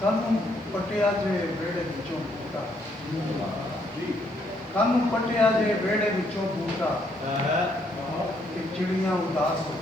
कानू पटिया जे बेड़े विचों बूटा कानू पटिया जे बेड़े विचों बूटा कि चिड़ियां उदास हो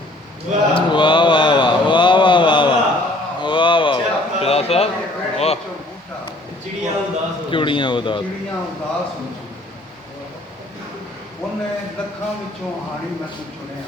वाह वाह वाह वाह वाह वाह वाह वाह वाह पिता साहब वाह चिड़िया उदास हो ਚੂੜੀਆਂ ਉਦਾਸ चिड़ियां उदास हो उन्हें लखां विचों हाणी मैनूं चुनिया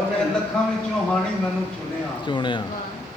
उन्हें लखां विचों हाणी मैनूं चुनिया ਚੁਣਿਆ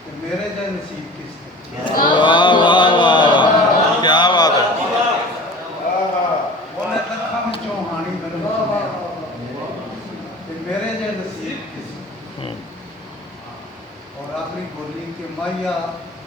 कि मेरे जे नसीब किस थे वाह वाह वाह वाह क्या बात है उन्हें लखां विचों हाणी मैनूं चुनिया कि मेरे जे नसीब किस थे। और आखिरी बोली कि मैया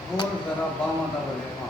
खोल जरा बावां दा वलेवा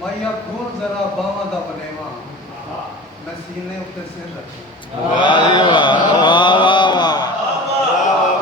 मैया खोल जरा बावां दा वलेवा मैं सीने उत्ते सिर रखी वाह जी वाह वाह